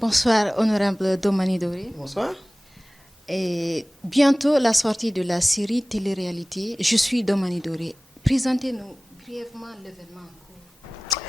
Bonsoir, honorable Domani Doré. Bonsoir. Et bientôt la sortie de la série télé-réalité Je suis Domani Doré. Présentez-nous brièvement l'événement en cours.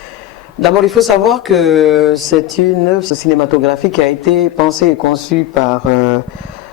D'abord, il faut savoir que c'est une œuvre cinématographique qui a été pensée et conçue par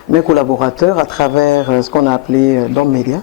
mes collaborateurs à travers ce qu'on a appelé Dom Media.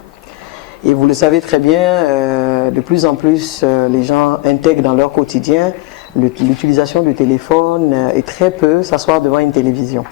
Et vous le savez très bien, de plus en plus, les gens intègrent dans leur quotidien l'utilisation du téléphone et très peu s'asseoir devant une télévision.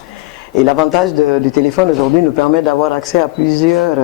Et l'avantage du téléphone aujourd'hui nous permet d'avoir accès à plusieurs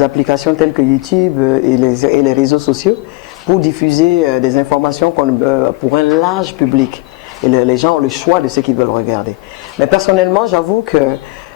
applications telles que YouTube et les réseaux sociaux pour diffuser des informations pour un large public. Et les gens ont le choix de ce qu'ils veulent regarder. Mais personnellement, j'avoue que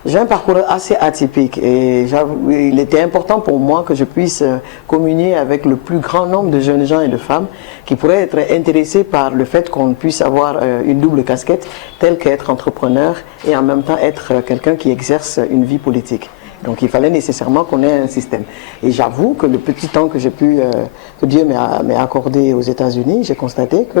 j'ai un parcours assez atypique et il était important pour moi que je puisse communier avec le plus grand nombre de jeunes gens et de femmes qui pourraient être intéressés par le fait qu'on puisse avoir une double casquette telle qu'être entrepreneur et en même temps être quelqu'un qui exerce une vie politique. Donc il fallait nécessairement qu'on ait un système. Et j'avoue que le petit temps que que Dieu m'a accordé aux États-Unis, j'ai constaté que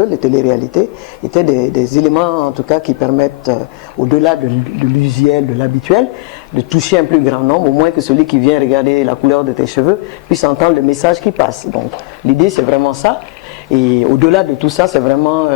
les téléréalités étaient des éléments en tout cas qui permettent, au-delà de l'usuel, de l'habituel, de toucher un plus grand nombre, au moins que celui qui vient regarder la couleur de tes cheveux puisse entendre le message qui passe. Donc l'idée c'est vraiment ça. Et au-delà de tout ça, c'est vraiment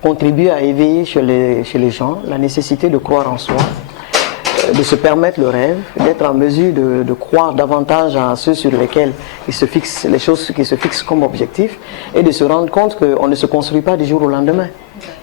contribuer à éveiller chez les gens la nécessité de croire en soi, de se permettre le rêve, d'être en mesure de croire davantage à ceux sur lesquels les choses qui se fixent comme objectif, et de se rendre compte qu'on ne se construit pas du jour au lendemain.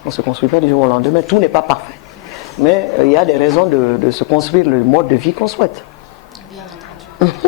On ne se construit pas du jour au lendemain, tout n'est pas parfait. Mais il y a des raisons de se construire le mode de vie qu'on souhaite. Bien entendu.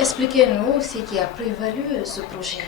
Expliquez-nous ce qui a prévalu ce projet.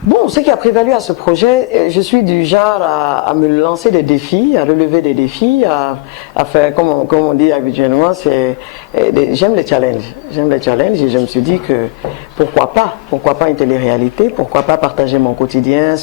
Bon, ce qui a prévalu à ce projet, je suis du genre à me lancer des défis, à relever des défis, à faire, comme on dit habituellement, j'aime les challenges. J'aime les challenges et je me suis dit que pourquoi pas une télé-réalité, pourquoi pas partager mon quotidien,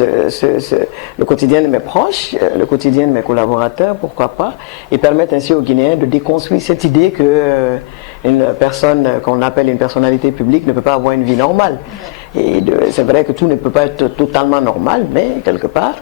le quotidien de mes proches, le quotidien de mes collaborateurs, pourquoi pas, et permettre ainsi aux Guinéens de déconstruire cette idée que une personne qu'on appelle une personnalité publique ne peut pas avoir une vie normale. Et c'est vrai que tout ne peut pas être totalement normal, mais quelque part,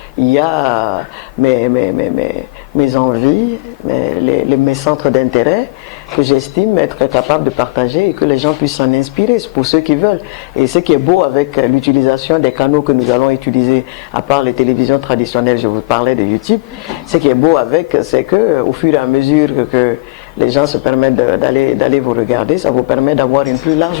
il y a mes envies, mes centres d'intérêt que j'estime être capable de partager et que les gens puissent s'en inspirer pour ceux qui veulent. Et ce qui est beau avec l'utilisation des canaux que nous allons utiliser, à part les télévisions traditionnelles, je vous parlais de YouTube, ce qui est beau avec, c'est qu'au fur et à mesure que les gens se permettent d'aller vous regarder, ça vous permet d'avoir une plus large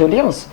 audience.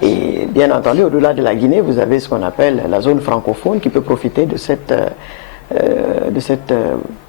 Et bien entendu, au-delà de la Guinée, vous avez ce qu'on appelle la zone francophone qui peut profiter de cette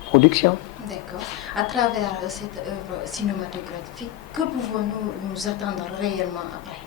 production. D'accord. À travers cette œuvre cinématographique, que pouvons-nous nous attendre réellement après?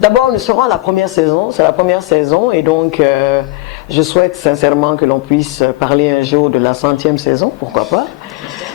D'abord, nous serons à la première saison, c'est la première saison et donc je souhaite sincèrement que l'on puisse parler un jour de la 100e saison, pourquoi pas.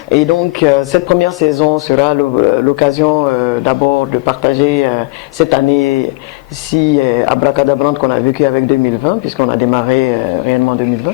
Et donc cette première saison sera l'occasion d'abord de partager cette année si abracadabrante qu'on a vécu avec 2020, puisqu'on a démarré réellement en 2020.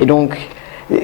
Et donc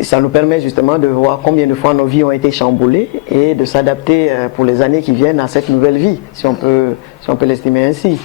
ça nous permet justement de voir combien de fois nos vies ont été chamboulées et de s'adapter pour les années qui viennent à cette nouvelle vie, si on peut l'estimer ainsi.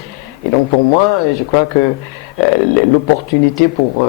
Et donc pour moi, je crois que l'opportunité pour,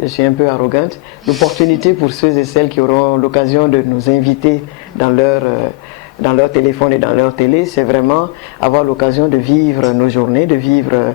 je suis un peu arrogante, l'opportunité pour ceux et celles qui auront l'occasion de nous inviter dans leur téléphone et dans leur télé, c'est vraiment avoir l'occasion de vivre nos journées, de vivre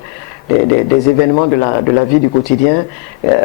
des événements de la vie du quotidien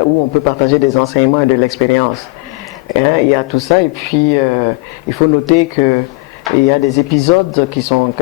où on peut partager des enseignements et de l'expérience. Il y a tout ça et puis il faut noter que il y a des épisodes qui sont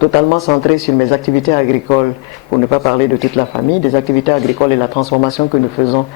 totalement centrés sur mes activités agricoles, pour ne pas parler de toute la famille, des activités agricoles et la transformation que nous faisons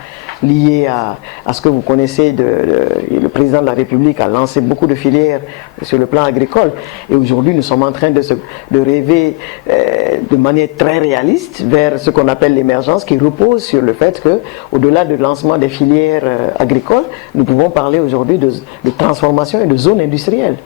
liée à ce que vous connaissez. Le président de la République a lancé beaucoup de filières sur le plan agricole. Et aujourd'hui, nous sommes en train de rêver de manière très réaliste vers ce qu'on appelle l'émergence, qui repose sur le fait que, au-delà du lancement des filières agricoles, nous pouvons parler aujourd'hui de transformation et de zones industrielles.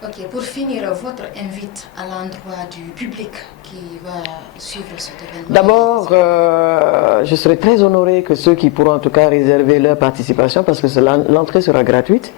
Ok, pour finir, votre invite à l'endroit du public qui va suivre cet événement. D'abord, je serai très honoré que ceux qui pourront en tout cas réserver leur participation, parce que l'entrée sera gratuite.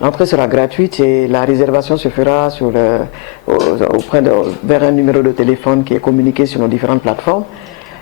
L'entrée sera gratuite et la réservation se fera vers un numéro de téléphone qui est communiqué sur nos différentes plateformes.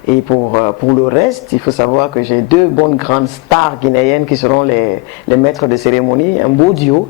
Et pour le reste, il faut savoir que j'ai 2 bonnes grandes stars guinéennes qui seront les maîtres de cérémonie, un beau duo.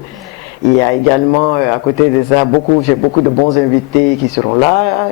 Il y a également, à côté de ça, j'ai beaucoup de bons invités qui seront là,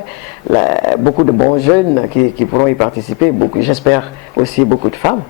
beaucoup de bons jeunes qui pourront y participer, j'espère aussi beaucoup de femmes.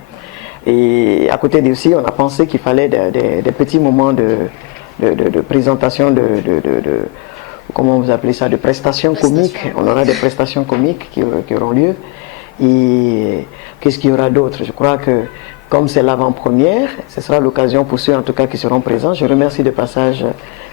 Et à côté de ça, on a pensé qu'il fallait des petits moments de présentation, comment vous appelez ça, de prestations comiques. On aura des prestations comiques qui auront lieu. Et qu'est-ce qu'il y aura d'autre? Je crois que comme c'est l'avant-première, ce sera l'occasion pour ceux en tout cas qui seront présents. Je remercie de passage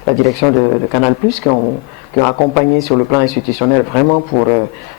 la direction de Canal+, qui ont accompagné sur le plan institutionnel vraiment pour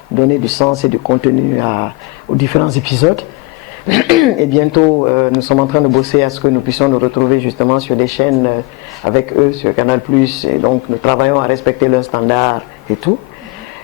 donner du sens et du contenu aux différents épisodes. Et bientôt, nous sommes en train de bosser à ce que nous puissions nous retrouver justement sur des chaînes avec eux, sur Canal+. Et donc, nous travaillons à respecter leurs standards et tout.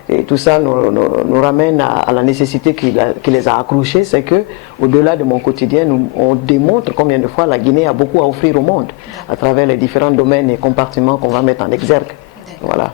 Et tout ça nous ramène à la nécessité qui les a accrochés, c'est que, au-delà de mon quotidien, on démontre combien de fois la Guinée a beaucoup à offrir au monde, à travers les différents domaines et compartiments qu'on va mettre en exergue. Voilà.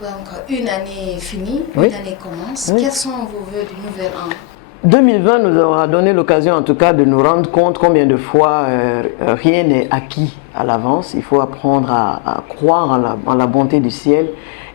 Donc, une année finie, Oui. une année commence. Oui. Quels sont vos vœux du nouvel an? 2020 nous aura donné l'occasion en tout cas de nous rendre compte combien de fois rien n'est acquis à l'avance. Il faut apprendre à croire en la bonté du ciel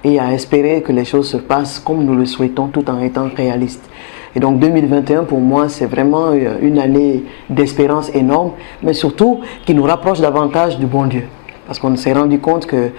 et à espérer que les choses se passent comme nous le souhaitons tout en étant réalistes. Et donc 2021 pour moi c'est vraiment une année d'espérance énorme, mais surtout qui nous rapproche davantage du bon Dieu. Parce qu'on s'est rendu compte que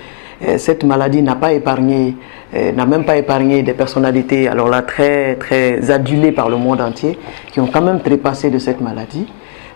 cette maladie n'a même pas épargné des personnalités alors là très très adulées par le monde entier, qui ont quand même trépassé de cette maladie.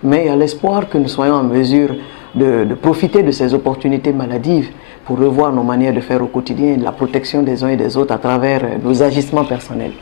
Mais il y a l'espoir que nous soyons en mesure de profiter de ces opportunités maladives pour revoir nos manières de faire au quotidien, la protection des uns et des autres à travers nos agissements personnels.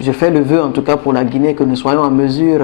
Je fais le vœu en tout cas pour la Guinée que nous soyons en mesure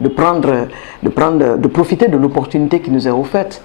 de profiter de l'opportunité qui nous est offerte.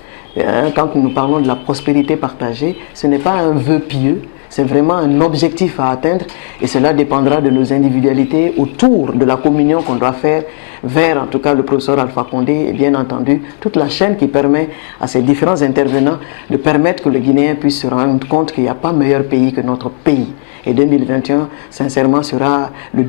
Quand nous parlons de la prospérité partagée, ce n'est pas un vœu pieux, c'est vraiment un objectif à atteindre et cela dépendra de nos individualités autour de la communion qu'on doit faire vers en tout cas le professeur Alpha Condé et bien entendu toute la chaîne qui permet à ces différents intervenants de permettre que le Guinéen puisse se rendre compte qu'il n'y a pas meilleur pays que notre pays. Et 2021, sincèrement, sera le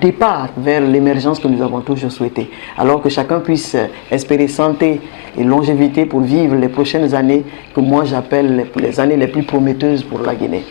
départ vers l'émergence que nous avons toujours souhaité. Alors que chacun puisse espérer santé et longévité pour vivre les prochaines années que moi j'appelle les années les plus prometteuses pour la Guinée.